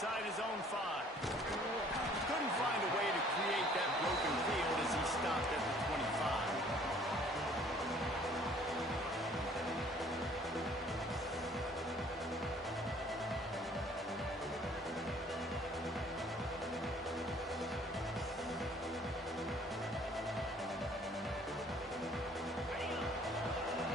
inside his own 5. Couldn't find a way to create that broken field as he stopped at the 25.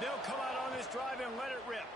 They'll come out on this drive and let it rip.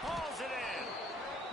Hauls it in.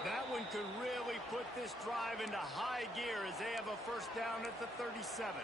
That one could really put this drive into high gear as they have a first down at the 37.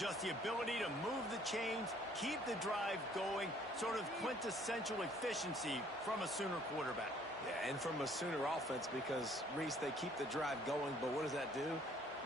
Just the ability to move the chains, keep the drive going, sort of quintessential efficiency from a Sooner quarterback. Yeah, and from a Sooner offense because, Reese, they keep the drive going, but what does that do?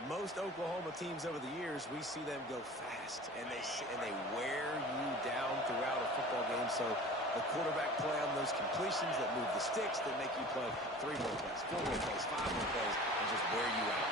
Most Oklahoma teams over the years, we see them go fast, and they wear you down throughout a football game. So the quarterback play on those completions that move the sticks, that make you play 3 more plays, 4 more plays, 5 more plays, and just wear you out.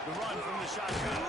The run from the shotgun.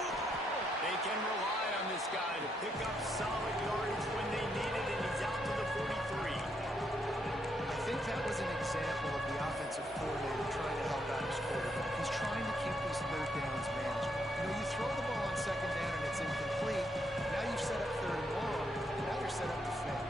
They can rely on this guy to pick up solid yardage when they need it, and he's out to the 43. I think that was an example of the offensive coordinator trying to help out his quarterback. He's trying to keep these third downs manageable. You know, you throw the ball on second down and it's incomplete. Now you've set up third and long, and now you're set up to fail.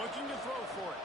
Looking to throw for it.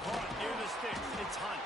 Caught near the sticks. It's Hunt.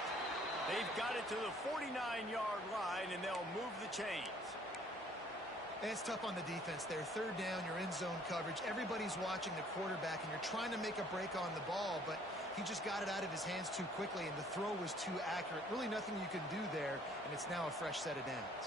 They've got it to the 49-yard line, and they'll move the chains. It's tough on the defense there. Third down, you're in zone coverage. Everybody's watching the quarterback, and you're trying to make a break on the ball, but he just got it out of his hands too quickly, and the throw was too accurate. Really nothing you can do there, and it's now a fresh set of downs.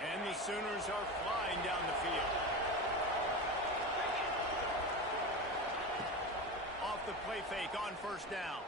And the Sooners are flying down the field. Off the play fake on first down.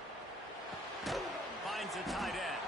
Finds a tight end.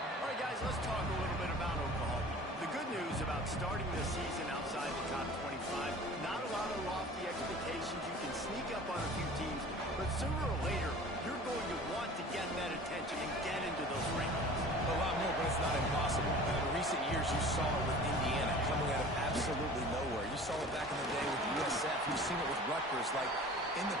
All right, guys, let's talk a little bit about Oklahoma. The good news about starting the season outside the top 25, not a lot of lofty expectations. You can sneak up on a few teams, but sooner or later, you're going to want to get that attention and get into those rankings. A lot more, but it's not impossible. In recent years, you saw it with Indiana coming out of absolutely nowhere. You saw it back in the day with USF. You've seen it with Rutgers. Like, in the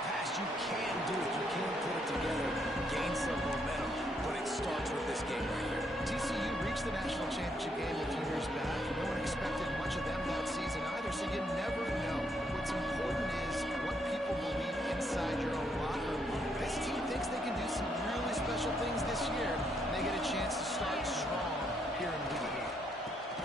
past, you can do it. You can put it together, gain some momentum, but it starts with this game right here. TCU reached the national championship game a few years back. No one expected much of them that season either, so you never know. What's important is what people believe inside your own locker room. This team thinks they can do some really special things this year, and they get a chance to start strong here in week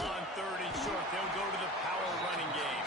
1. On third and short, they'll go to the power running game.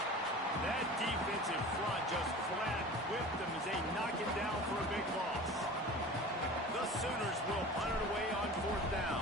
That defensive front just flat whipped them as they knock it down for a big loss. The Sooners will punt it away on fourth down.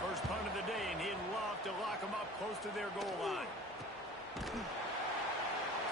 First punt of the day, and he'd love to lock them up close to their goal line.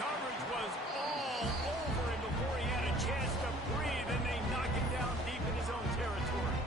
Coverage was all over him before he had a chance to breathe, and they knock it down deep in his own territory.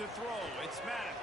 To throw, it's Maddox.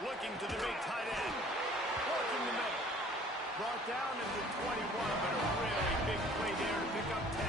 Looking to the big tight end. Working the middle. Brought down at the 21, but a really big play there to pick up 10.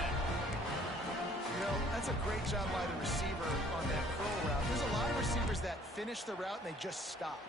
You know, that's a great job by the receiver on that curl route. There's a lot of receivers that finish the route and they just stop.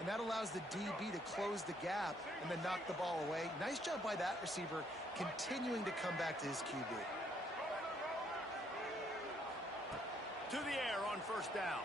And that allows the DB to close the gap and then knock the ball away. Nice job by that receiver continuing to come back to his QB. To the air on first down.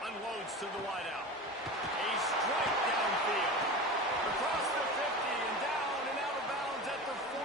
Unloads to the wideout. A strike downfield. Across the 50 and down and out of bounds at the 44.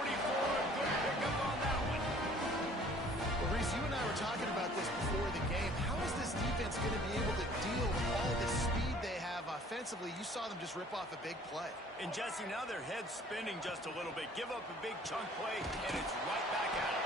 Good pickup on that one. Well, Reese, you and I were talking about this before the game. How is this defense going to be able to deal with all the speed they have offensively? You saw them just rip off a big play. And Jesse, now their head's spinning just a little bit. Give up a big chunk play, and it's right back at him.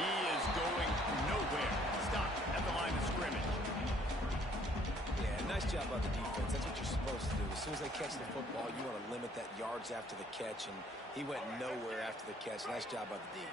He is going nowhere. Stop at the line of scrimmage. Yeah, nice job by the defense. That's what you're supposed to do. As soon as they catch the football, you want to limit that yards after the catch, and he went nowhere after the catch. Nice job by the D.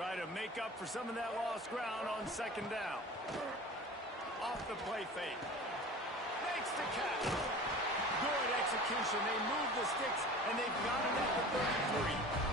Try to make up for some of that lost ground on second down. Off the play fake. Makes the catch. Good execution. They move the sticks, and they've got it at the 33.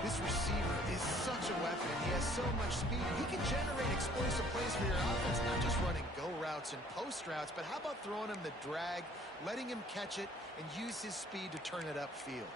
This receiver is such a weapon. He has so much speed. He can generate explosive plays for your offense, not just running go routes and post routes, but how about throwing him the drag, letting him catch it, and use his speed to turn it upfield.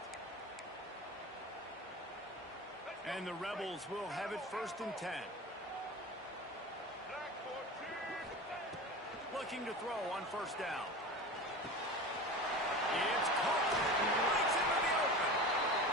And the Rebels will have it 1st and 10. Looking to throw on first down. It's caught. Breaks into the open.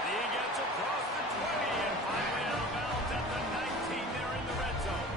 He gets across the 20 and finally out of bounds at the 19 there in the red zone.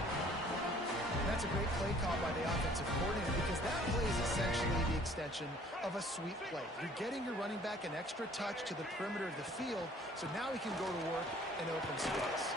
That's a great play call by the offensive coordinator because that play is essentially the extension of a sweep play. You're getting your running back an extra touch to the perimeter of the field, so now he can go to work in open space.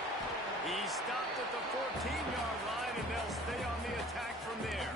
He stopped at the 14-yard line, and they'll stay on the attack from there.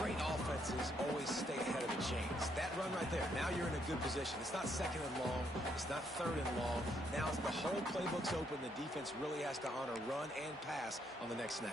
Great offenses always stay ahead of the chains. That run right there, now you're in a good position. It's not 2nd and long. It's not 3rd and long. Now the whole playbook's open. The defense really has to honor run and pass on the next snap.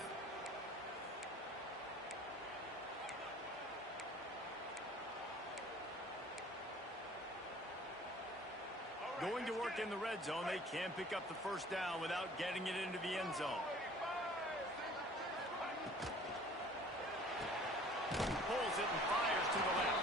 Going to work in the red zone. They can pick up the first down without getting it into the end zone. Pulls it and fires to the left.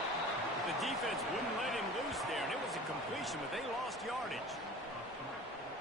The defense wouldn't let him loose there, and it was a completion, but they lost yardage.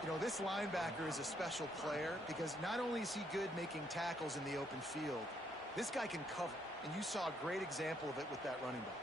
You know, this linebacker is a special player because not only is he good making tackles in the open field, this guy can cover, and you saw a great example of it with that running back.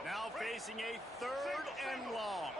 Now facing a 3rd and long.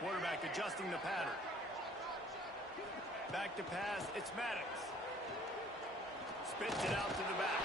Quarterback adjusting the pattern. Back to pass, it's Maddox. Spits it out to the back.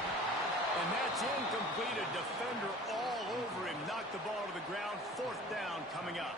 And that's incomplete. A defender all over him. Knocked the ball to the ground. 4th down coming up.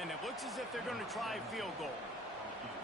And it looks as if they're going to try a field goal.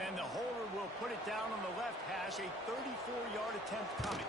And the holder will put it down on the left hash. A 34-yard attempt coming.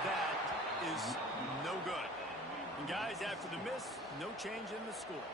That is no good. And guys, after the miss, no change in the score.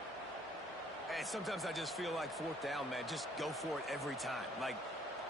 And sometimes I just feel like 4th down, man. Just go for it every time. Like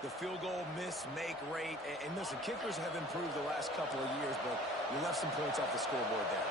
the field goal miss, make rate. And listen, kickers have improved the last couple of years, but you left some points off the scoreboard there.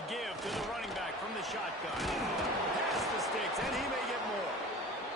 The give to the running back from the shotgun. Past the sticks, and he may get more.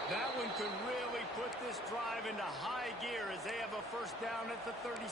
That one could really put this drive into high gear as they have a first down at the 37.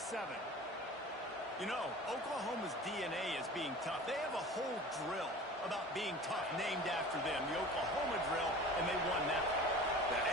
You know, Oklahoma's DNA is being tough. They have a whole drill about being tough named after them, the Oklahoma drill, and they won that.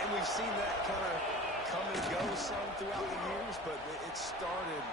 And we've seen that kind of come and go some throughout the years, but it started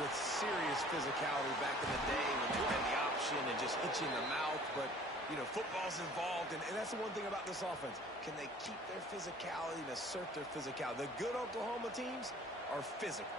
with serious physicality back in the day when they had the option and just hit you in the mouth. But you know, football's involved, and that's the one thing about this offense. Can they keep their physicality and assert their physicality? The good Oklahoma teams are physical.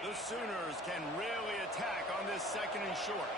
The Sooners can really attack on this 2nd and short.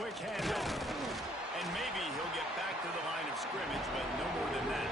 Quick handoff. And maybe he'll get back to the line of scrimmage, but no more than that.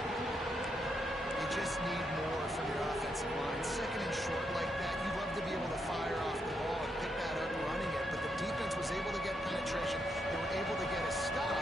You just need more from your offensive line. 2nd and short like that, you'd love to be able to fire off the ball and pick that up running it, but the defense was able to get penetration. They were able to get a stop,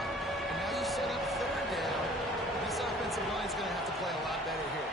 and now you set up 3rd down. This offensive line is going to have to play a lot better here.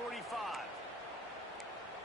45.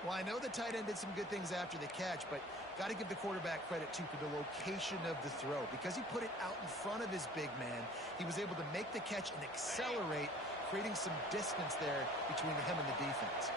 Well, I know the tight end did some good things after the catch, but got to give the quarterback credit, too, for the location of the throw. Because he put it out in front of his big man, he was able to make the catch and accelerate, creating some distance there between him and the defense.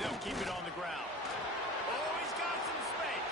They'll keep it on the ground. Oh, he's got some space.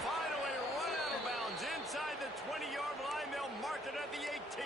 Finally run out of bounds inside the 20-yard line. They'll mark it at the 18.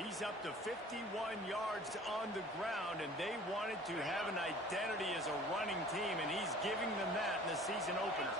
He's up to 51 yards on the ground, and they wanted to have an identity as a running team, and he's giving them that in the season opener.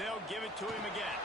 They'll give it to him again.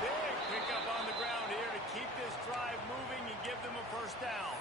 Big pickup on the ground here to keep this drive moving and give them a first down.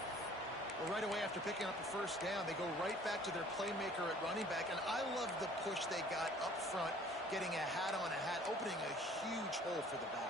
Well, right away after picking up the first down, they go right back to their playmaker at running back, and I love the push they got up front, getting a hat on a hat, opening a huge hole for the back.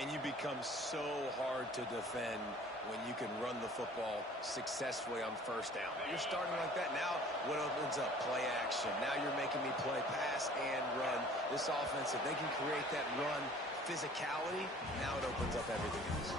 And you become so hard to defend when you can run the football successfully on first down. You're starting like that. Now what opens up? Play action. Now you're making me play pass and run. This offense, if they can create that run physicality, now it opens up everything else.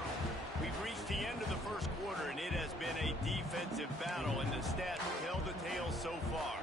We've reached the end of the first quarter, and it has been a defensive battle, and the stats tell the tale so far.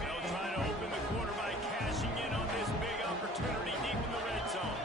They'll try to open the quarter by cashing in on this big opportunity deep in the red zone.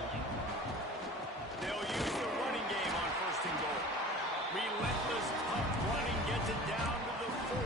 They'll use the running game on first and goal. Relentless, tough running gets it down to the 4.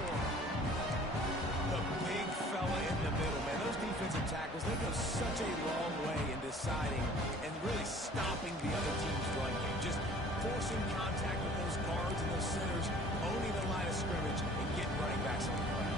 The big fella in the middle, man. Those defensive tackles, they go such a long way in deciding and really stopping the other team's run game. Just forcing contact with those guards and those centers, owning the line of scrimmage, and getting running backs on the ground.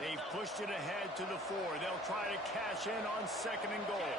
They've pushed it ahead to the 4. They'll try to cash in on second and goal.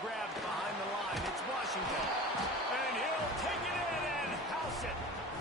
Grabbed behind the line. It's Washington. And he'll take it in and house it.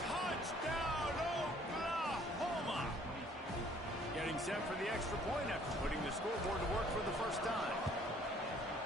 Touchdown, Oklahoma. Getting set for the extra point after putting the scoreboard to work for the first time.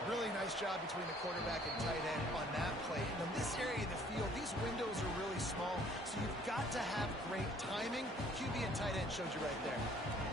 Really nice job between the quarterback and tight end on that play. In this area of the field, these windows are really small, so you've got to have great timing. QB and tight end showed you right there.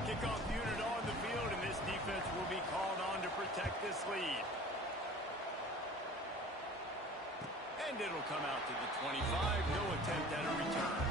Kickoff unit on the field, and this defense will be called on to protect this lead. And it'll come out to the 25. No attempt at a return.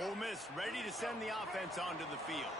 Ole Miss ready to send the offense onto the field.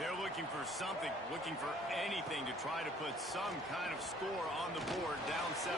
They're looking for something, looking for anything to try to put some kind of score on the board, down 7-0.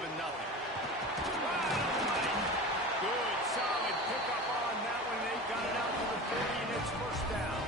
Good, solid pickup on that one. They've got it out to the 40, and it's first down.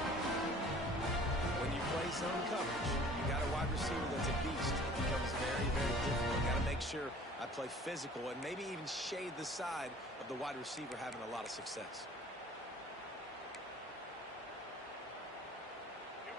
When you play zone coverage, you got a wide receiver that's a beast. It becomes very, very difficult. Got to make sure I play physical and maybe even shade the side of the wide receiver having a lot of success.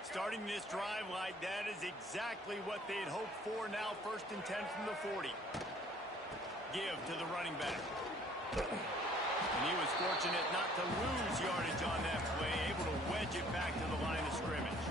Starting this drive like that is exactly what they'd hoped for. Now 1st and 10 from the 40. Give to the running back. And he was fortunate not to lose yardage on that play, able to wedge it back to the line of scrimmage.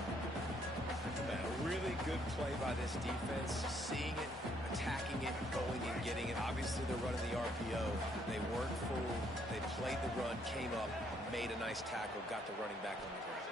A really good play by this defense, seeing it, attacking it, going and getting it. Obviously, they're running the RPO. They weren't fooled. They played the run, came up, made a nice tackle, got the running back on the ground.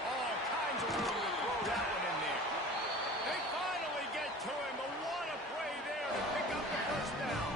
All kinds of room to throw that one in there. They finally get to him. But what a play there to pick up the first down.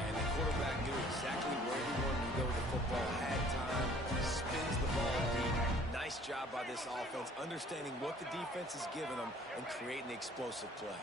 And the quarterback knew exactly where he wanted to go with the football, had time, spins the ball deep. Nice job by this offense, understanding what the defense is giving them and creating the explosive play.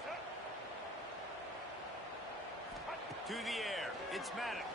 To the air. It's Maddox.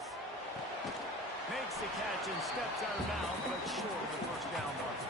Makes the catch and steps out of bounds, but short of the first down mark.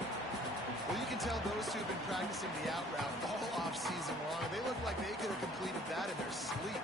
Well, you can tell those two have been practicing the out route all off-season long. They look like they could have completed that in their sleep.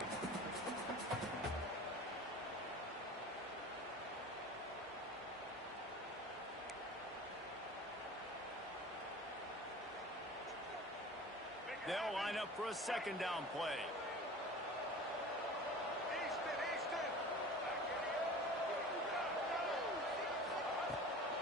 They'll line up for a second down play.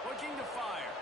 Looking to fire.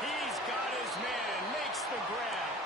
He's got his man, makes the grab.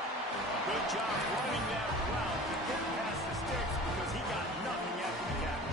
Good job running that route to get past the sticks because he got nothing after the catch.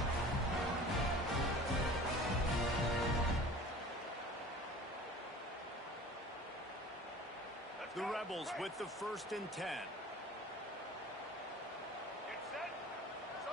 The Rebels with the 1st and 10.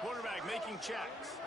Quarterback making checks.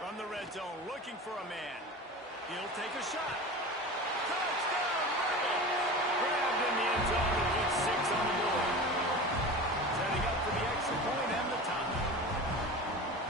From the red zone, looking for a man. He'll take a shot. Touchdown, Rebels! Grabbed in the end zone and with 6 on the board. Setting up for the extra point and the tie.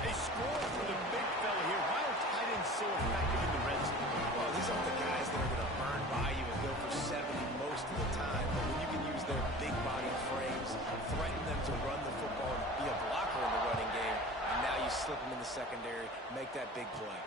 A score for the big fella here. Why are tight ends so effective in the red zone? Well, these aren't the guys that are going to burn by you and go for 70 most of the time. But when you can use their big body frames, threaten them to run the football and be a blocker in the running game, and now you slip them in the secondary, make that big play.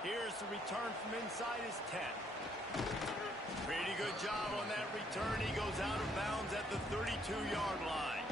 Here's the return from inside his 10. Pretty good job on that return. He goes out of bounds at the 32-yard line.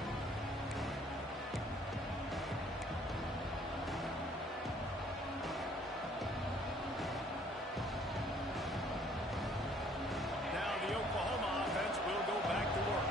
Now the Oklahoma offense will go back to work.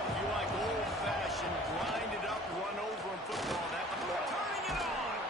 If you like old-fashioned, grind-it-up, run-over in football, that's turning it on.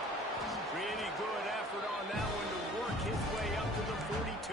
Pretty good effort on that one to work his way up to the 42.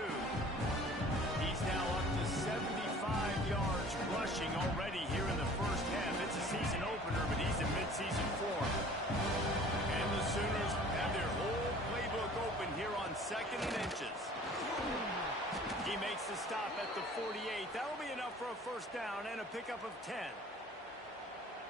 He's now up to 75 yards rushing already here in the first half. It's a season opener, but he's in mid-season form. And the Sooners have their whole playbook open here on 2nd and inches. He makes the stop at the 48. That'll be enough for a first down and a pickup of 10.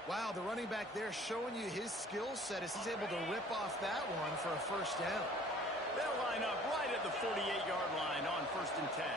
Wow, the running back there showing you his skill set as he's able to rip off that one for a first down. They'll line up right at the 48-yard line on 1st and 10.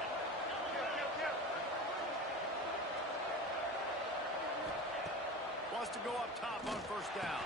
Wants to go up top on first down.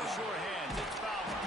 The sure hands, it's Fowler.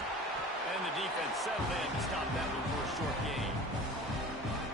And the defense settled in to stop that one for a short gain.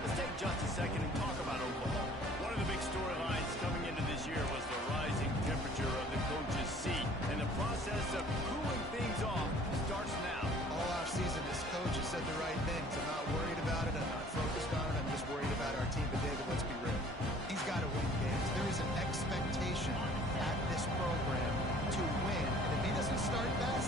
Let's take just a second and talk about Oklahoma. One of the big storylines coming into this year was the rising temperature of the coach's seat. And the process of cooling things off starts now. All offseason, this coach has said the right things. I'm not worried about it. I'm not focused on it. I'm just worried about our team. But David, let's be real. He's got to win games. There is an expectation at this program to win. And if he doesn't start fast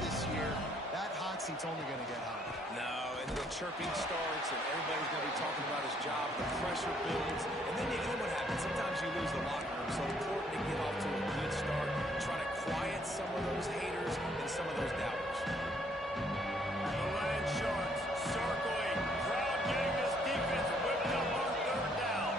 this year, that hot seat's only going to get hot. No, and the chirping starts, and everybody's going to be talking about his job. The pressure builds, and then what happens? Sometimes you lose the locker room. So important to get off to a good start. Try to quiet some of those haters and some of those doubters. The Land Sharks circling. Crowd getting this defense whipped up on 3rd down.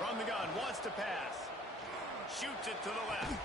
From the gun, wants to pass. Shoots it to the left.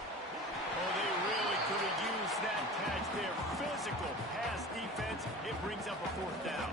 Oh, they really could have used that catch there. Physical pass defense. It brings up a 4th down.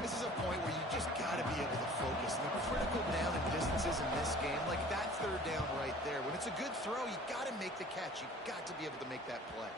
This is a point where you just got to be able to focus. The critical down and distances in this game, like that 3rd down right there. When it's a good throw, you got to make the catch. You got to be able to make that play.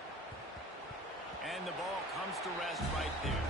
And the ball comes to rest right there.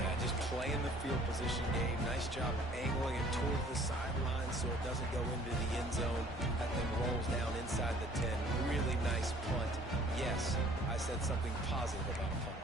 Yeah, just playing the field position game. Nice job angling it towards the sideline so it doesn't go into the end zone. That thing rolls down inside the 10. Really nice punt. Yes, I said something positive about punt.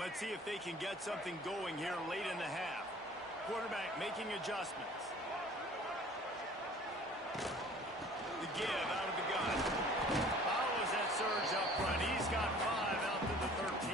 Let's see if they can get something going here late in the half. Quarterback making adjustments. The give out of the gun. Follows that surge up front. He's got 5 out to the 13.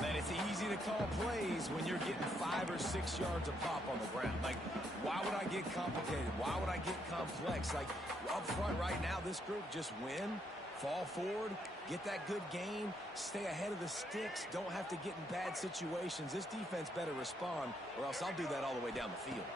Man, it's easy to call plays when you're getting 5 or 6 yards of pop on the ground. Like, why would I get complicated? Why would I get complex? Like, up front right now, this group just win, fall forward, get that good gain, stay ahead of the sticks, don't have to get in bad situations. This defense better respond, or else I'll do that all the way down the field.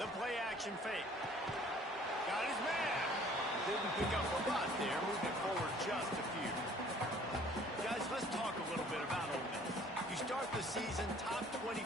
The play action fake. Got his man. Didn't pick up a lot there, moving forward just a few. Guys, let's talk a little bit about Ole Miss. You start the season top 25,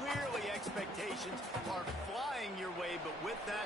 clearly expectations are flying your way, but with that,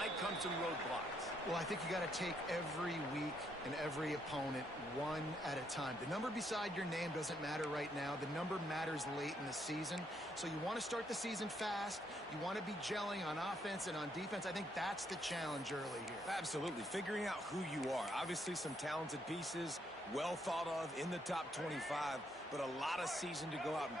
might come some roadblocks. Well, I think you got to take every week and every opponent one at a time. The number beside your name doesn't matter right now. The number matters late in the season. So you want to start the season fast. You want to be gelling on offense and on defense. I think that's the challenge early here. Absolutely. Figuring out who you are. Obviously some talented pieces, well thought of in the top 25, but a lot of season to go out and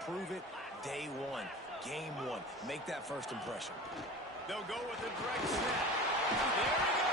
prove it. Day one, game one. Make that first impression. They'll go with a direct snap. There he goes.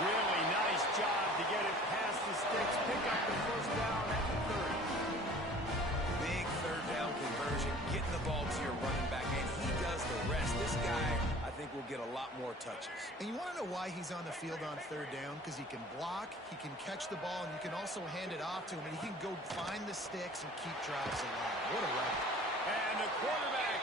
Really nice job to get it past the sticks. Pick up the first down at the 30. Big third down conversion. Getting the ball to your running back, and he does the rest. This guy, I think, will get a lot more touches. And you want to know why he's on the field on third down? Because he can block, he can catch the ball, and you can also hand it off to him, and he can go find the sticks and keep drives alive. What a weapon. And the quarterback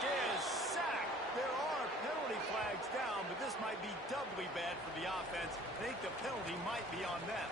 is sacked. There are penalty flags down, but this might be doubly bad for the offense. I think the penalty might be on them.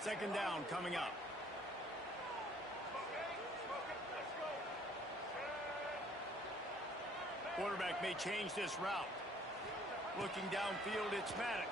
Second down coming up. Quarterback may change this route. Looking downfield, it's Maddox.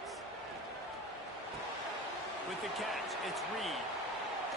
With the catch, it's Reed.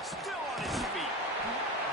Still on his feet.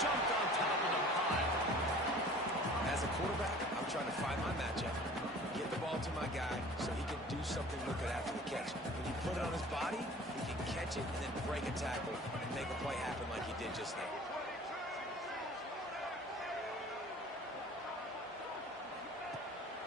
Jumped on top of the pile. As a quarterback, I'm trying to find my matchup, get the ball to my guy so he can do something with it after the catch. When you put it on his body, he can catch it and then break a tackle and make a play happen like he did just now.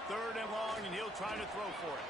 Third and long, and he'll try to throw for it.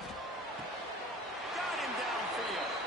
Got him downfield.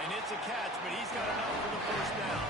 And it's a catch, but he's got enough for the first down.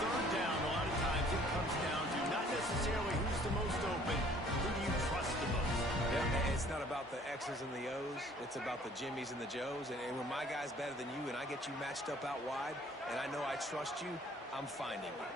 Third down, a lot of times it comes down to not necessarily who's the most open, who do you trust the most. Yeah, it's not about the X's and the O's. It's about the Jimmys and the Joes. And when my guy's better than you and I get you matched up out wide and I know I trust you, I'm finding you.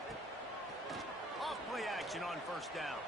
Off play action on first down.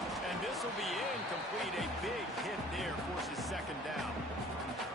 And this will be incomplete. A big hit there forces second down.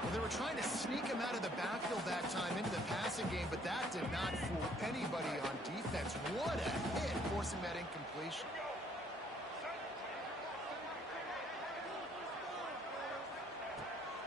Well, they were trying to sneak him out of the backfield that time into the passing game, but that did not fool anybody on defense. What a hit, forcing that incompletion.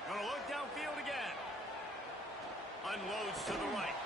Gonna look downfield again. Unloads to the right.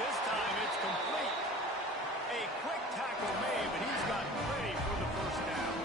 This time it's complete. A quick tackle made, but he's got ready for the first down.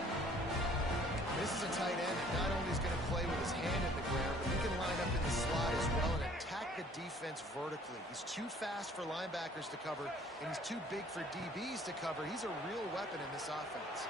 This is a tight end that not only is going to play with his hand in the ground, but he can line up in the slot as well and attack the defense vertically. He's too fast for linebackers to cover, and he's too big for DBs to cover. He's a real weapon in this offense.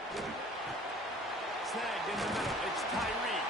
Snagged in the middle. It's Tyree.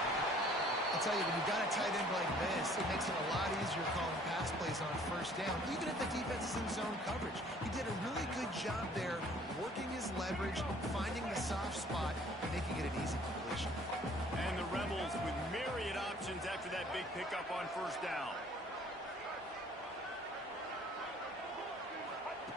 I'll tell you, when you've got a tight end like this, it makes it a lot easier calling pass plays on first down, even if the defense is in zone coverage. He did a really good job there, working his leverage, finding the soft spot, and making it an easy completion. And the Rebels with myriad options after that big pickup on first down.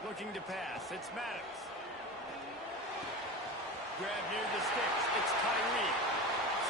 Looking to pass. It's Maddox. Grab near the sticks. It's Tyree.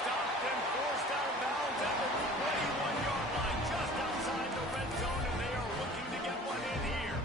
Stopped and forced out of bounds at the 21-yard line, just outside the red zone, and they are looking to get one in here.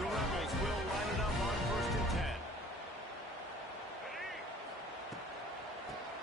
The Rebels will line it up on first and 10.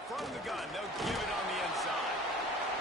From the gun, they'll give it on the inside.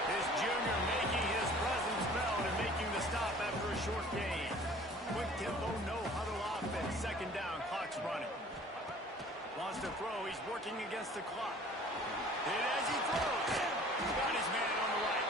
This junior making his presence felt and making the stop after a short gain. Quick tempo, no huddle offense. Second down, clock's running. Wants to throw, he's working against the clock. And as he throws, got his man on the right.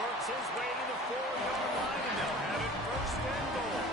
Works his way to the 4-yard line, and they'll have it first and goal.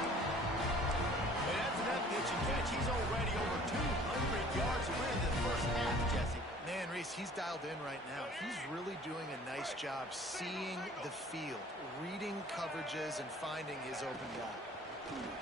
And after that pitch and catch, he's already over 200 yards away in the first half, Jesse. Man, Reese, he's dialed in right now. He's really doing a nice job seeing the field, reading coverages, and finding his open guy.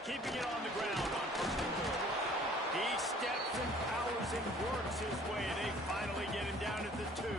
Keeping it on the ground on first and goal. He steps and powers and works his way, and they finally get him down at the 2.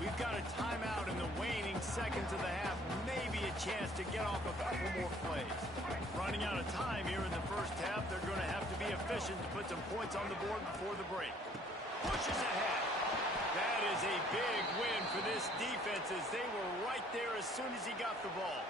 We've got a timeout in the waning seconds of the half, maybe a chance to get off a couple more plays. Running out of time here in the first half, they're going to have to be efficient to put some points on the board before the break. Pushes ahead. That is a big win for this defense as they were right there as soon as he got the ball.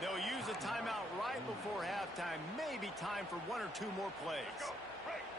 They'll use a timeout right before halftime. Maybe time for one or two more plays.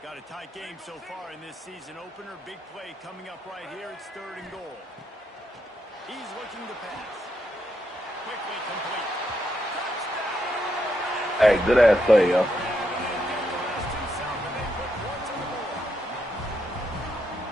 Got a tight game so far in this season opener. Big play coming up right here. It's 3rd and goal. He's looking to pass. Quickly complete. Touchdown! Hey, good ass play, yo.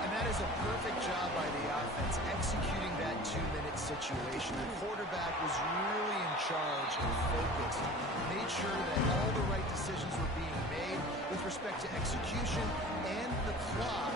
And that is a perfect job by the offense, executing that 2-minute situation. The quarterback was really in charge and focused. Made sure that all the right decisions were being made with respect to execution and the clock.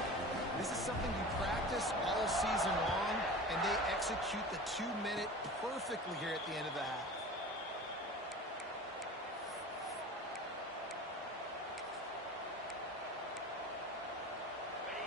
This is something you practice all season long, and they execute the 2-minute perfectly here at the end of the half.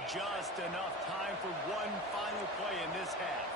Just enough time for one final play in this half.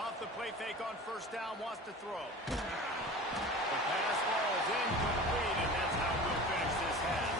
Off the play fake on 1st down, wants to throw. The pass falls incomplete, and that's how we'll finish this half.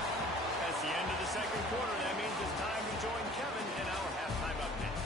That's the end of the 2nd quarter. That means it's time to join Kevin in our halftime update.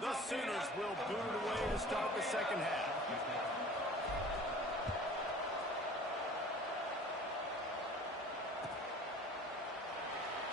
The Sooners will boot away to start the 2nd half.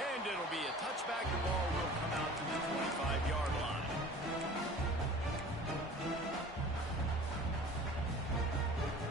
And it'll be a touchback. The ball will come out to the 25-yard line.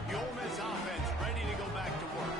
The Ole Miss offense ready to go back to work.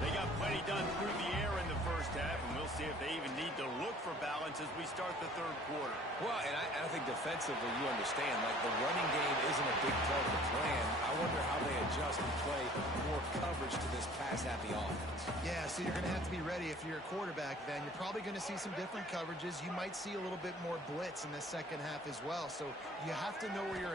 They got plenty done through the air in the 1st half, and we'll see if they even need to look for balance as we start the 3rd quarter. Well, and I think defensively you understand, like the running game isn't a big part of the plan. I wonder how they adjust and play more coverage to this pass-happy offense. Yeah, so you're going to have to be ready if you're a quarterback, then. You're probably going to see some different coverages. You might see a little bit more blitz in the 2nd half as well, so you have to know where your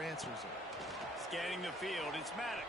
answers are. Scanning the field, it's Maddox.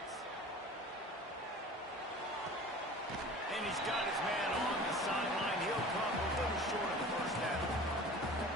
And he's got his man on the sideline. He'll come a little short of the 1st half.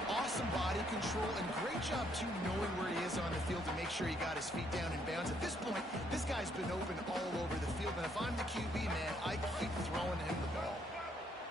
Awesome body control and great job, too, knowing where he is on the field to make sure he got his feet down in bounds. At this point, this guy's been open all over the field, and if I'm the QB, man, I keep throwing him the ball.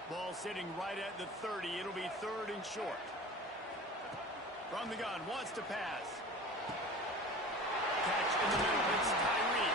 Ball sitting right at the 30. It'll be 3rd and short. From the gun, wants to pass. Catch in the middle, it's Tyree.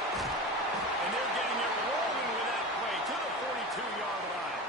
And they're getting it rolling with that play to the 42-yard line.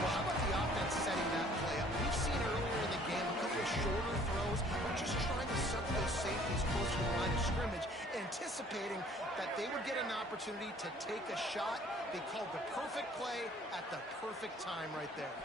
Well, how about the offense setting that play up? We've seen earlier in the game a couple of shorter throws, or just trying to set those safeties close to the line of scrimmage, anticipating that they would get an opportunity to take a shot. They called the perfect play at the perfect time right there.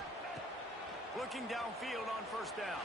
Looking downfield on 1st down.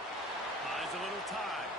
Buys a little time.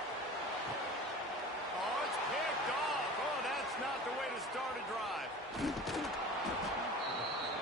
Oh, it's picked off. Oh, that's not the way to start a drive.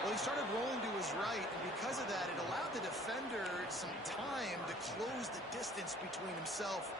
Well, he started rolling to his right, and because of that, it allowed the defender some time to close the distance between himself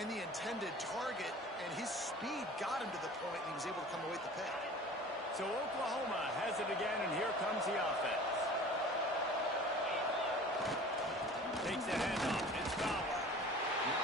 and the intended target, and his speed got him to the point, and he was able to come away with the pick. So Oklahoma has it again, and here comes the offense. Takes the handoff. It's Fowler.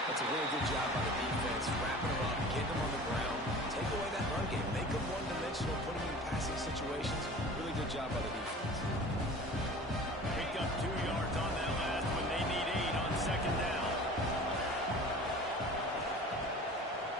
That's a really good job by the defense, wrapping them up, getting them on the ground, take away that run game, make them one-dimensional, put them in passing situations. Really good job by the defense. Picked up 2 yards on that last one. They need 8 on 2nd down.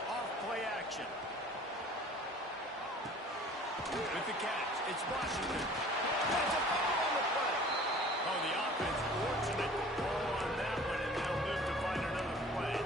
Off play action. With the catch, it's Washington. That's a foul on the play. Oh, the offense fortunate to fall on that one, and they'll live to find another play.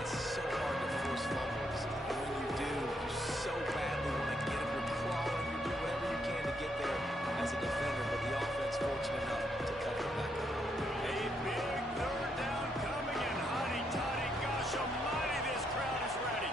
It's so hard to force fumbles. And when you do, you so badly want to get them. You're crawling, you do whatever you can to get there as a defender, but the offense fortunate enough to cover it back up. A big 3rd down coming, and hotty-toddy, gosh almighty, this crowd is ready.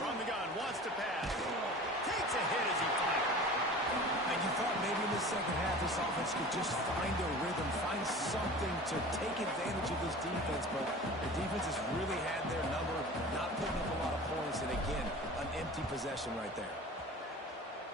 From the gun, wants to pass. Takes a hit as he fires. And you thought maybe in the 2nd half this offense could just find a rhythm, find something to take advantage of this defense, but the defense has really had their number, not putting up a lot of points, and again, an empty possession right there.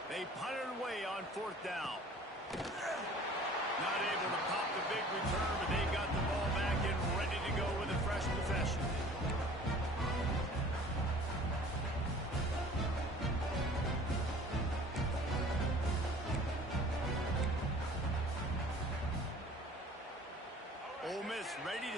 They punted away on 4th down. Not able to pop the big return, but they got the ball back and ready to go with a fresh possession.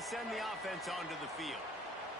send the offense onto the field.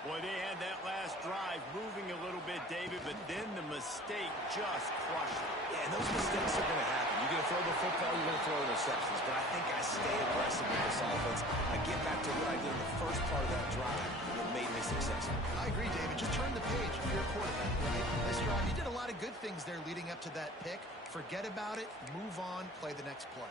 Boy, they had that last drive moving a little bit, David, but then the mistake just crushed them. Yeah, and those mistakes are going to happen. You're going to throw the football, you're going to throw interceptions. But I think I stay aggressive with this offense. I get back to what I did in the first part of that drive that made me successful. I agree, David. Just turn the page if you're a quarterback, right? This drive, you did a lot of good things there leading up to that pick. Forget about it, move on, play the next play.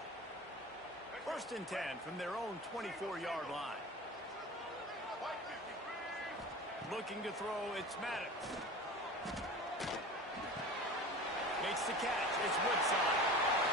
1st and 10 from their own 24-yard line. Looking to throw, it's Maddox. Makes the catch, it's Woodside.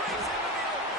Brings into the open.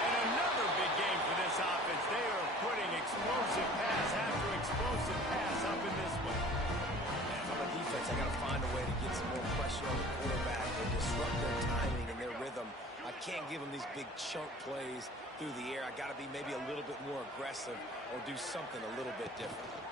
And another big game for this offense. They are putting explosive pass after explosive pass up in this one. And if I'm a defense, I got to find a way to get some more pressure on the quarterback or disrupt their timing and their rhythm. I can't give them these big chunk plays through the air. I got to be maybe a little bit more aggressive or do something a little bit different.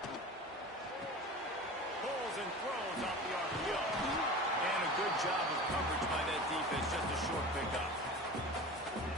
Pulls and throws off the RPO. And a good job of coverage by that defense. Just a short pickup.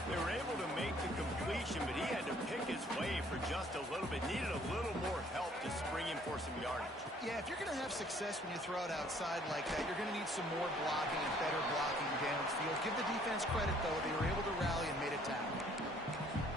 They were able to make the completion, but he had to pick his way for just a little bit. Needed a little more help to spring him for some yardage. Yeah, if you're going to have success when you throw it outside like that, you're going to need some more blocking and better blocking downfield. Give the defense credit, though. They were able to rally and made a tackle.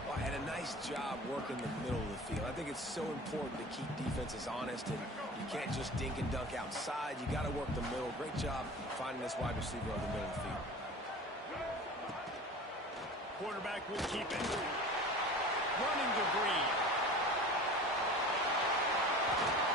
Well, and a nice job working the middle of the field. I think it's so important to keep defenses honest, and you can't just dink and dunk outside. You got to work the middle. Great job finding this wide receiver on the middle of the field. Quarterback will keep it. Running to Green.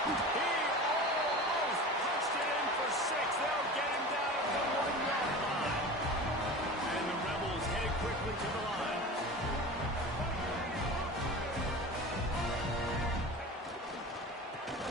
He almost punched it in for 6. They'll get him down at the 1-yard line. And the Rebels head quickly to the line.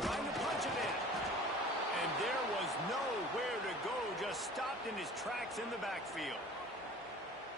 Trying to punch it in. And there was nowhere to go. Just stopped in his tracks in the backfield.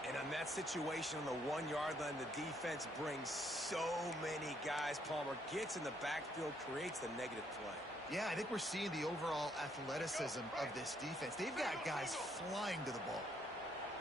And on that situation on the 1-yard line, the defense brings so many guys. Palmer gets in the backfield, creates the negative play. Yeah, I think we're seeing the overall athleticism of this defense. They've got guys flying to the ball.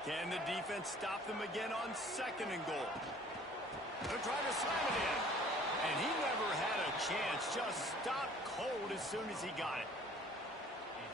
Can the defense stop them again on 2nd and goal? They'll try to slam it in. And he never had a chance. Just stopped cold as soon as he got it.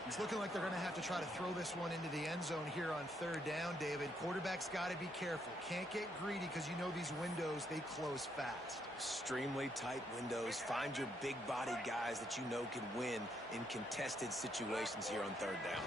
It's looking like they're going to have to try to throw this one into the end zone here on 3rd down, David. Quarterback's got to be careful. Can't get greedy because you know these windows, they close fast. Extremely tight windows. Find your big body guys that you know can win in contested situations here on 3rd down.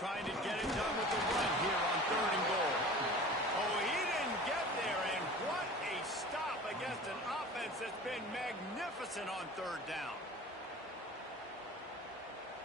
Trying to get it done with the run here on 3rd and goal. Oh, he didn't get there, and what a stop against an offense that's been magnificent on 3rd down.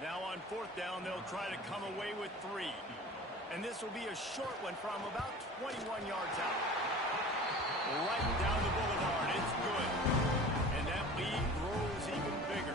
Now on 4th down, they'll try to come away with 3. And this will be a short one from about 21 yards out. Right down the boulevard. It's good. And that lead grows even bigger.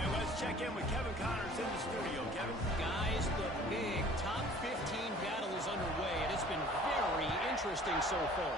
And let's check in with Kevin Connors in the studio. Kevin? Guys, the big top 15 battle is underway, and it's been very interesting so far.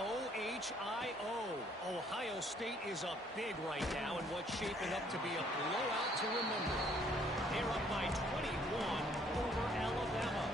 OHIO. Ohio State is up big right now in what's shaping up to be a blowout to remember. They're up by 21 over Alabama.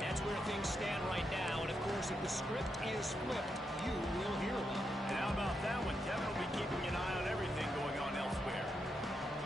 That's where things stand right now, and of course, if the script is flipped, you will hear about it. And how about that one? Kevin will be keeping an eye on everything going on elsewhere.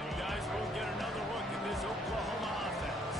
You guys will get another look at this Oklahoma offense.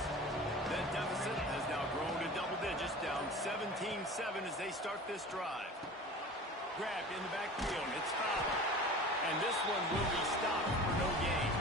That deficit has now grown to double digits, down 17-7 as they start this drive. Grabbed in the backfield. It's Fowler. And this one will be stopped for no gain.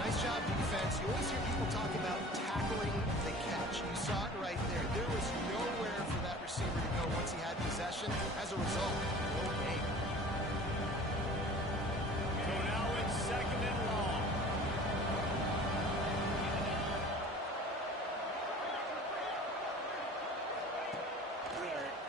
Nice job, defense. You always hear people talk about tackling the catch. You saw it right there. There was nowhere for that receiver to go once he had possession. As a result, no gain. So now it's 2nd and long.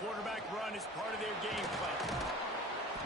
Quarterback run is part of their game plan.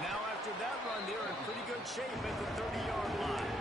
Now after that run, they're in pretty good shape at the 30-yard line.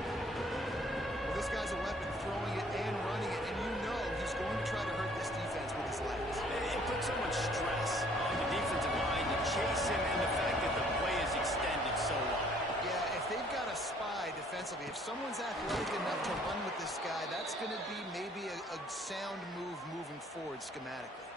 Well, this guy's a weapon, throwing it and running it, and you know he's going to try to hurt this defense with his legs. It puts so much stress on the defensive line to chase him and the fact that the play is extended so wide. Yeah, if they've got a spy defensively, if someone's athletic enough to run with this guy, that's going to be maybe a sound move moving forward schematically.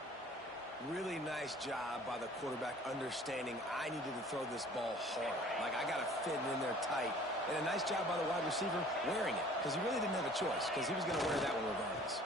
Really nice job by the quarterback understanding I needed to throw this ball hard. Like, I got to fit it in there tight. And a nice job by the wide receiver wearing it, because he really didn't have a choice, because he was going to wear that one regardless.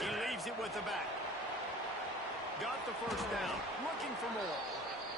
He leaves it with the back. Got the first down. Looking for more.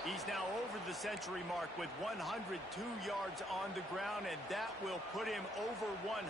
He's now over the century mark with 102 yards on the ground, and that will put him over 100,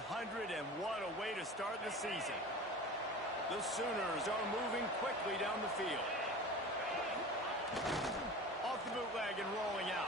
and what a way to start the season. The Sooners are moving quickly down the field. Off the bootleg and rolling out.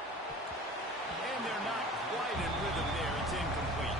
And they're not quite in rhythm there. It's incomplete.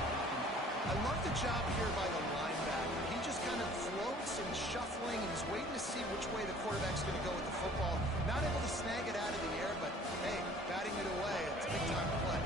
I love the job here by the linebacker. He just kind of floats and shuffling and is waiting to see which way the quarterback's going to go with the football. Not able to snag it out of the air, but, hey, batting it away. It's a big time play.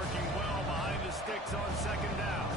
Working well behind the sticks on second down.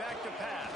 Back to pass.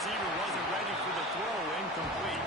Receiver wasn't ready for the throw. Incomplete.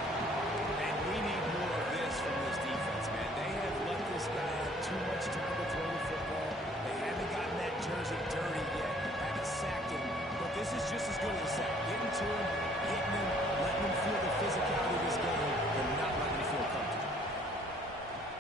And we need more of this from this defense, man. They have let this guy have too much time to throw the football. They haven't gotten that jersey dirty yet. Haven't sacked him. But this is just as good as a sack. Getting to him, hitting him, letting him feel the physicality of this game, and not letting him feel comfortable.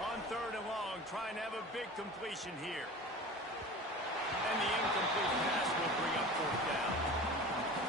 On third and long, trying to have a big completion here. And the incomplete pass will bring up fourth down.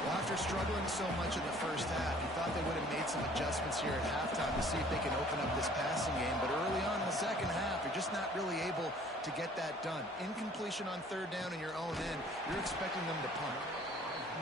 Well, after struggling so much in the first half, you thought they would have made some adjustments here at halftime to see if they can open up this passing game. But early on in the second half, you're just not really able to get that done. Incompletion on third down in your own end, you're expecting them to punt.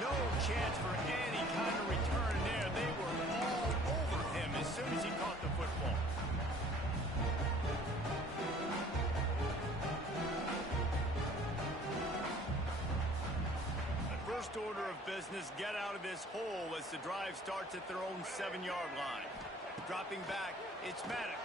No chance for any kind of return there. They were all over him as soon as he caught the football. First order of business, get out of this hole as the drive starts at their own 7-yard line. Dropping back, it's Maddox.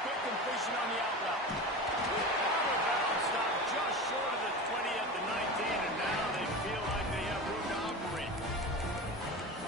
Quick completion on the out route. Out of bounds, stop just short of the 20 at the 19, and now they feel like they have room to operate.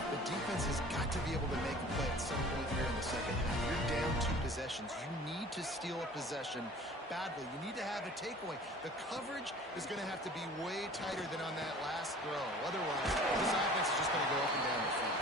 The defense has got to be able to make a play at some point here in the second half. You're down 2 possessions. You need to steal a possession badly. You need to have a takeaway. The coverage is going to have to be way tighter than on that last throw. Otherwise, this offense is just going to go up and down the field.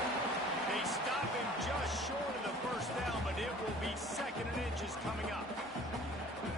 They stop him just short of the first down, but it will be second and inches coming up.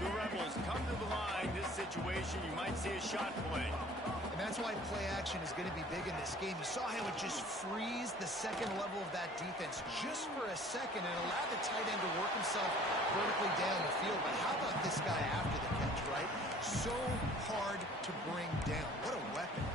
The Rebels come to the line. This situation, you might see a shot play. And that's why play action is going to be big in this game. You saw how it just frees the second level of that defense just for a second and allowed the tight end to work himself vertically down the field. But how about this guy after the catch, right? So hard to bring down. What a weapon.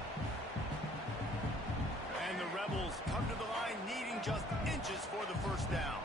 And the Rebels come to the line needing just inches for the first down.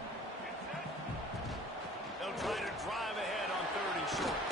They'll try to drive ahead on third and short.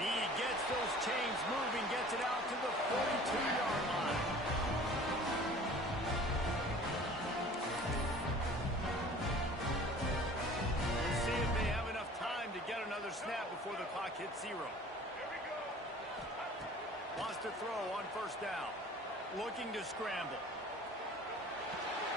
He gets those chains moving, gets it out to the 42-yard line. We'll see if they have enough time to get another snap before the clock hits 0. Wants to throw on first down. Looking to scramble.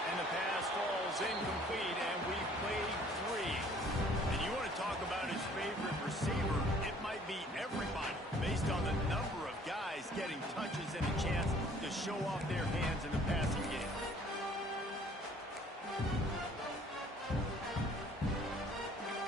And the pass falls incomplete, and we've played 3. And you want to talk about his favorite receiver, it might be everybody, based on the number of guys getting touches and a chance to show off their hands in the passing game.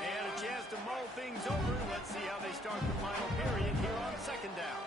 And a chance to mull things over. Let's see how they start the final period here on second down.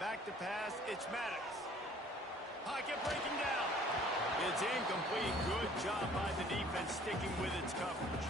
Back to pass, it's Maddox. Pocket breaking down. It's incomplete. Good job by the defense sticking with its coverage.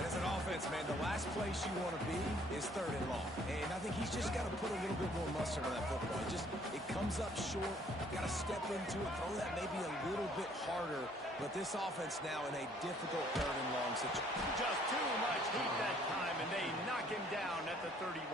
And as an offense, man, the last place you want to be is third and long. And I think he's just got to put a little bit more mustard on that football. It comes up short. Got to step into it, throw that maybe a little bit harder. But this offense now in a difficult third and long situation. Just too much heat that time, and they knock him down at the 31.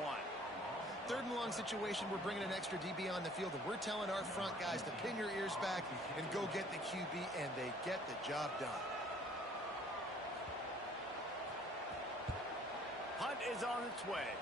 Third and long situation, we're bringing an extra DB on the field, and we're telling our front guys to pin your ears back and go get the QB, and they get the job done. Hunt is on its way.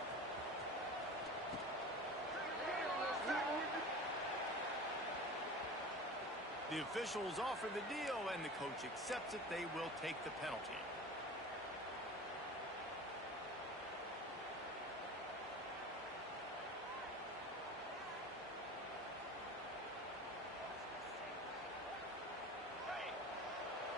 The officials offer the deal, and the coach accepts it. They will take the penalty.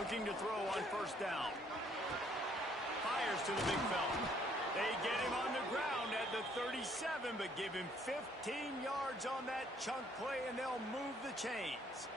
Looking to throw on first down. Fires to the big fella. They get him on the ground at the 37, but give him 15 yards on that chunk play, and they'll move the chains.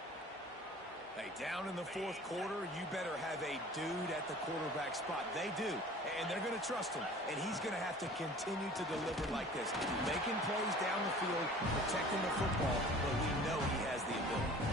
Hey, down in the fourth quarter, you better have a dude at the quarterback spot. They do, and they're going to trust him, and he's going to have to continue to deliver like this, making plays down the field, protecting the football, but we know he has the ability.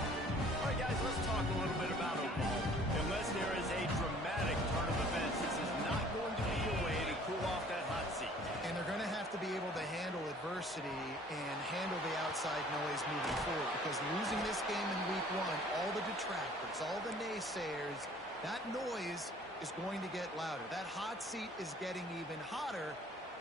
All right, guys, let's talk a little bit about Oklahoma. Unless there is a dramatic turn of events, this is not going to be a way to cool off that hot seat. And they're going to have to be able to handle adversity and handle the outside noise moving forward, because losing this game in week one, all the detractors, all the naysayers, that noise is going to get louder. That hot seat is getting even hotter.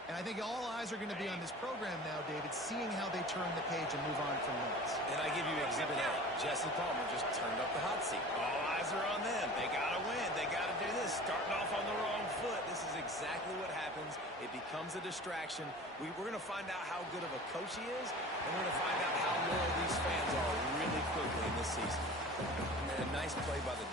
And I think all eyes are going to be on this program now, David, seeing how they turn the page and move on from this. And I give you Exhibit A. Jesse Palmer just turned up the hot seat. All eyes are on them. They got to win. They got to do this. Starting off on the wrong foot. This is exactly what happens. It becomes a distraction. We're going to find out how good of a coach he is, and we're going to find out how loyal these fans are really quickly in this season. And a nice play by the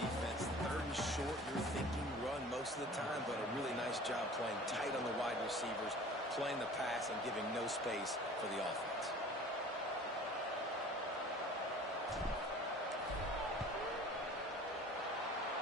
defense. Third and short, you're thinking run most of the time, but a really nice job playing tight on the wide receivers, playing the pass, and giving no space for the offense.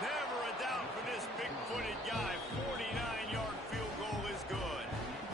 Never a doubt for this big-footed guy. 49-yard field goal is good.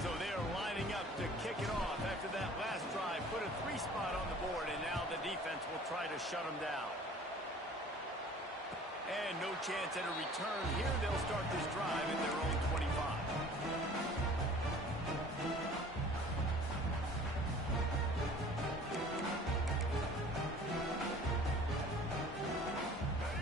So they're lining up to kick it off after that last drive. Put a 3-spot on the board, and now the defense will try to shut them down. And no chance at a return here. They'll start this drive in their own 25.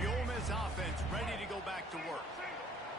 The Ole Miss offense ready to go back to work.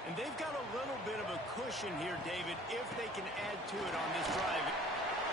And they've got a little bit of a cushion here, David, if they can add to it on this drive.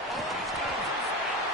Oh, he's got him through space.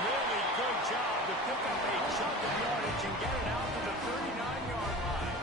Really good job to pick up a chunk of yardage and get it out to the 39-yard line.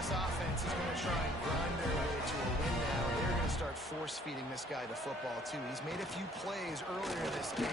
This offense is going to try and grind their way to a win now. They're going to start force-feeding this guy the football, too. He's made a few plays earlier in this game.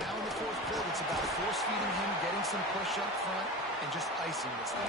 Now in the fourth quarter, it's about force-feeding him, getting some push up front, and just icing this thing.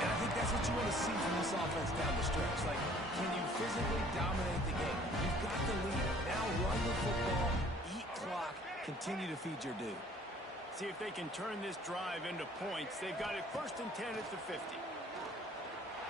And I think that's what you want to see from this offense down the stretch. Like, can you physically dominate the game? You've got the lead. Now run the football, eat clock, continue to feed your dude. See if they can turn this drive into points. They've got it 1st and 10 at the 50.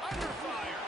Under fire.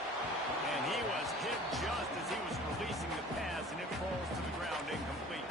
And he was hit just as he was releasing the pass, and it falls to the ground incomplete.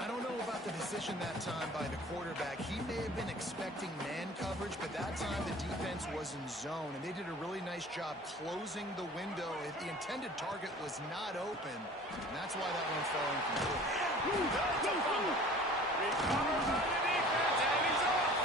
I don't know about the decision that time by the quarterback. He may have been expecting man coverage, but that time the defense was in zone, and they did a really nice job closing the window. The intended target was not open, and that's why that one fell incomplete. That's a fumble. Recovered by the defense, and he's off.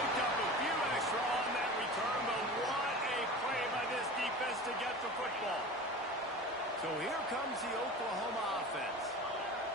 Picked up a few extra on that return, but what a play by this defense to get the football. So here comes the Oklahoma offense.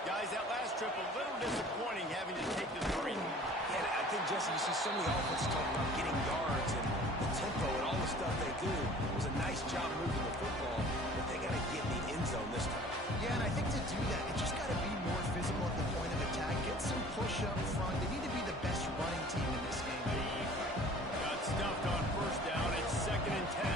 Guys, that last trip a little disappointing having to take the 3. And I think, Jesse, you see some of the offense talking about getting yards and the tempo and all the stuff they do. It was a nice job moving the football, but they got to get in the end zone this time. Yeah, and I think to do that, it just got to be more physical at the point of attack. Get some push up front. They need to be the best running team in this game. Got stuffed on first down. It's 2nd and 10.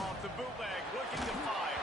Off the bootleg, looking to fire.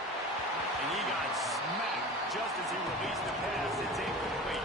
And he got smacked just as he released the pass. It's incomplete.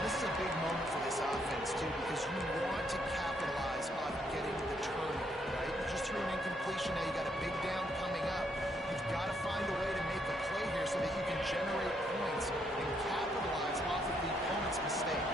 This is a big moment for this offense, too, because you want to capitalize on getting the turnover, right? You just threw an incompletion. Now you got a big down coming up. You've got to find a way to make a play here so that you can generate points and capitalize off of the opponent's mistake.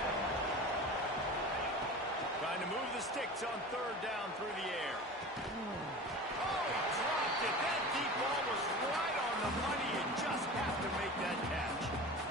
Trying to move the sticks on 3rd down through the air. Oh, he dropped it. That deep ball was right on the money. You just have to make that catch.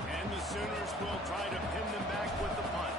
And the Sooners will try to pin them back with the punt.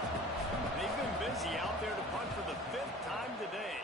They've been busy out there to punt for the 5th time today.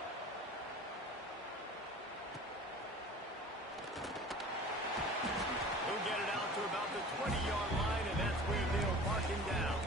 He'll get it out to about the 20-yard line, and that's where they'll mark him down.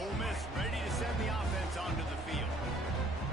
Ole Miss ready to send the offense onto the field.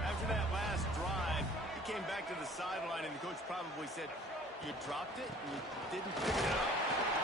After that last drive, he came back to the sideline, and the coach probably said, "You dropped it and you didn't pick it up.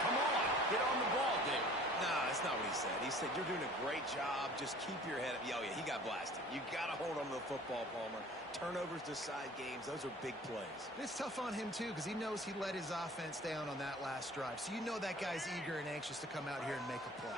Come on, get on the ball, Dave. Nah, that's not what he said. He said, you're doing a great job. Just keep your head up. Oh, yeah, he got blasted. You got to hold on to the football, Palmer. Turnovers decide games. Those are big plays. It's tough on him, too, because he knows he let his offense down on that last drive. So you know that guy's eager and anxious to come out here and make a play.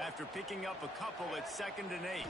After picking up a couple, it's 2nd and 8.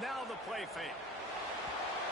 Now the play fake.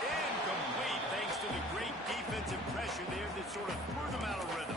Incomplete, thanks to the great defensive pressure there that sort of threw them out of rhythm.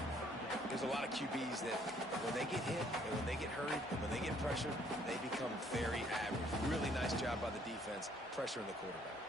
There's a lot of QBs that when they get hit and when they get hurried and when they get pressured, they become very average. Really nice job by the defense pressuring the quarterback.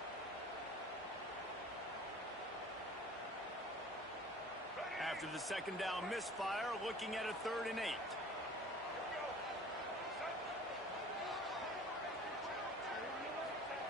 After the 2nd down misfire, looking at a 3rd and 8.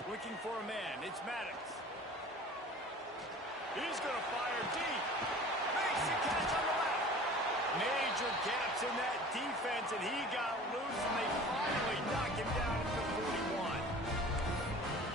Looking for a man, it's Maddox. He's going to fire deep. Makes the catch on the left. Major gaps in that defense, and he got loose, and they finally knock him down at the 41.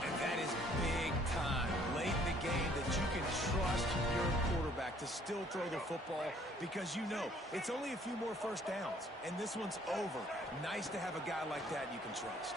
And that is big time late in the game that you can trust your quarterback to still throw the football because you know it's only a few more first downs, and this one's over. Nice to have a guy like that you can trust.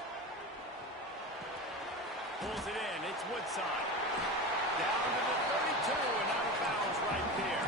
Pulls it in. It's Woodside. Down to the 32 and out of bounds right there.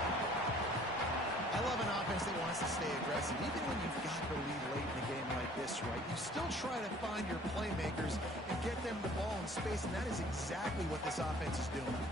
I love an offense that wants to stay aggressive. Even when you've got the lead late in a game like this, right, you still try to find your playmakers and get them the ball in space, and that is exactly what this offense is doing.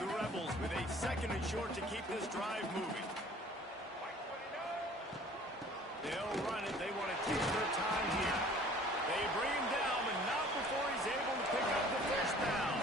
The Rebels with a 2nd and short to keep this drive moving. They'll run it. They want to take their time here. They bring him down, but not before he's able to pick up the 1st down.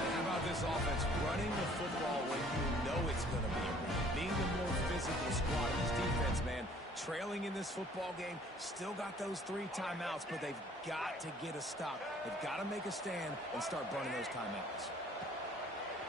And how about this offense running the football when you know it's going to be a run? Being the more physical squad in this defense, man, trailing in this football game, still got those 3 timeouts, but they've got to get a stop. They've got to make a stand and start burning those timeouts.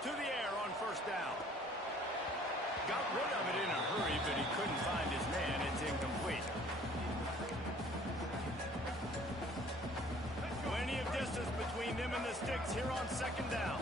To the air on 1st down. Got rid of it in a hurry, but he couldn't find his man. It's incomplete. Plenty of distance between them and the sticks here on 2nd down.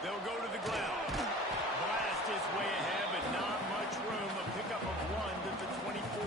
They'll go to the ground. Blast his way ahead, but not much room. A pickup of 1 to the 24.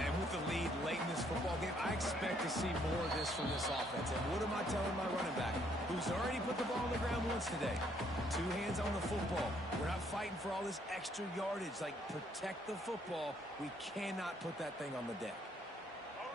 And with the lead late in this football game, I expect to see more of this from this offense. And what am I telling my running back, who's already put the ball on the ground once today? 2 hands on the football. We're not fighting for all this extra yardage. Like, protect the football. We cannot put that thing on the deck.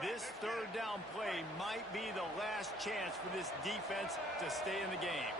This 3rd down play might be the last chance for this defense to stay in the game.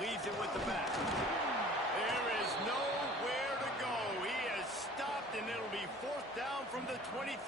Leaves it with the back. There is nowhere to go. He has stopped, and it'll be 4th down from the 23.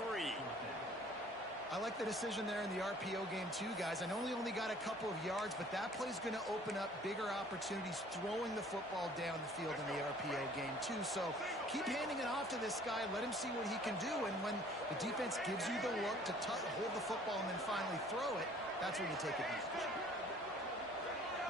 I like the decision there in the RPO game too, guys. I know he only got a couple of yards, but that play's going to open up bigger opportunities throwing the football down the field in the RPO game too. So keep handing it off to this guy. Let him see what he can do. And when the defense gives you the look to hold the football and then finally throw it, that's when you take advantage.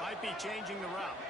Might be changing the route.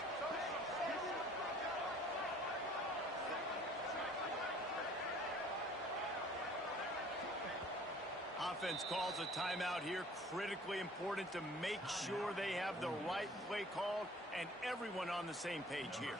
Offense calls a timeout here. Critically important to make sure they have the right play called and everyone on the same page here.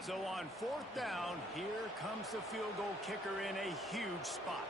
So on 4th down, here comes the field goal kicker in a huge spot.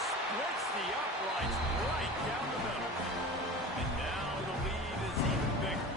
Splits the uprights right down the middle. And now the lead is even bigger.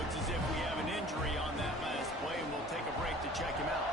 Looks as if we have an injury on that last play, and we'll take a break to check him out.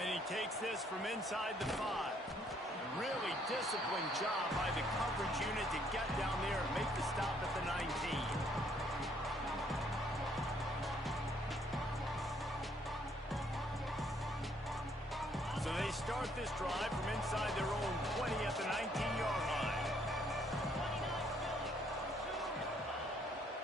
And he takes this from inside the 5. Really disciplined job by the coverage unit to get down there and make the stop at the 19. So they start this drive from inside their own 20 at the 19-yard line.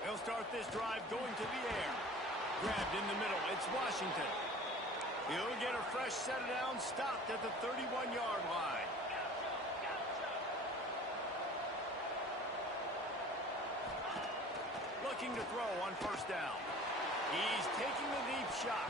They'll start this drive going to the air. Grabbed in the middle. It's Washington. He'll get a fresh set down, stopped at the 31-yard line. Looking to throw on 1st down. He's taking the deep shot.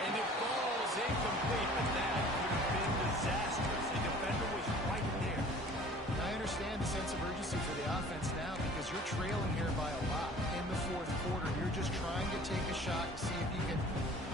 And it falls incomplete, but that could have been the disastrous. The defender was right there. I understand the sense of urgency for the offense now because you're trailing here by a lot in the fourth quarter. You're just trying to take a shot to see if you can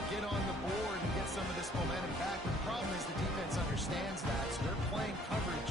get on the board and get some of this momentum back. But the problem is the defense understands that, so they're playing coverage,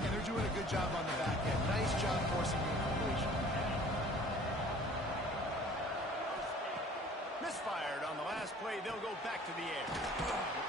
and they're doing a good job on the back end. Nice job forcing the incompletion. Misfired on the last play. They'll go back to the air.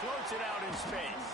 Floats it out in space.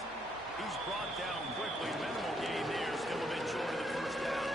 He's brought down quickly. Minimal gain there. Still a bit short of the first down.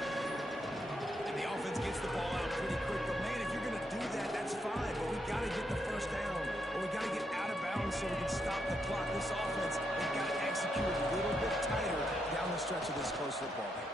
And the offense gets the ball out pretty quick. But, man, if you're going to do that, that's fine. But we've got to get the first down. Or we've got to get out of bounds so we can stop the clock. This offense, they've got to execute a little bit tighter down the stretch of this close football game.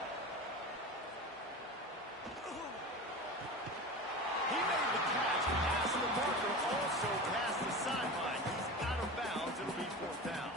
He made the catch. Pass the marker. Also past the sideline. He's out of bounds. It'll be fourth down.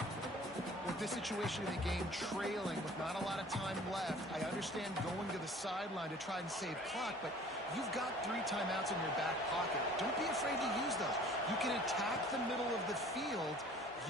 With this situation in the game, trailing with not a lot of time left, I understand going to the sideline to try and save clock, but you've got 3 timeouts in your back pocket. Don't be afraid to use those. You can attack the middle of the field,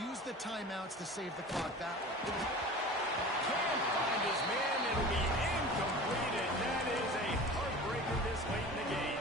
use the timeouts to save the clock that way. Can't find his man. It'll be incomplete, and that is a heartbreaker this late in the game.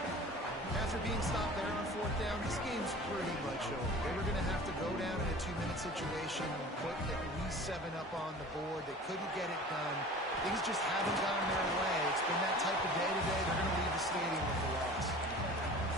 After being stopped there on fourth down, this game's pretty much over. They were going to have to go down in a 2-minute situation, put at least 7 up on the board. They couldn't get it done. Things just haven't gone their way. It's been that type of day today. They're going to leave the stadium with a loss.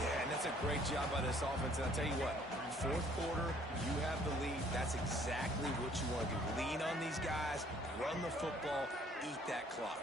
Yeah, and that's a great job by this offense. And I'll tell you what, fourth quarter, you have the lead. That's exactly what you want to do. Lean on these guys, run the football, eat that clock.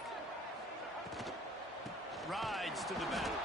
Rides to the back.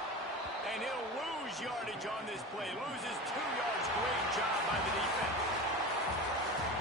And he'll lose yardage on this play. Loses 2 yards. Great job by the defense.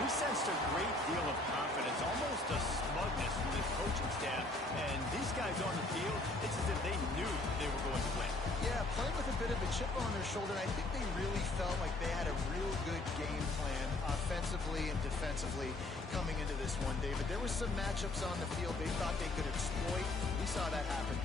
We sensed a great deal of confidence, almost a smugness from this coaching staff. And these guys on the field, it's as if they knew they were going to win. Yeah, playing with a bit of a chip on their shoulder. I think they really felt like they had a real good game plan offensively and defensively coming into this one, David. There were some matchups on the field they thought they could exploit. We saw that happen.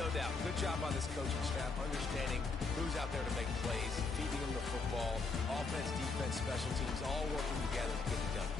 No doubt. Good job on this coaching staff, understanding who's out there to make plays, feeding them the football, offense, defense, special teams, all working together to get it done.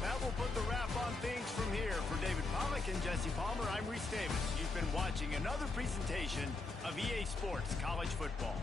That will put the wrap on things from here. For David Pollack and Jesse Palmer, I'm Reese Davis. You've been watching another presentation of EA Sports College Football.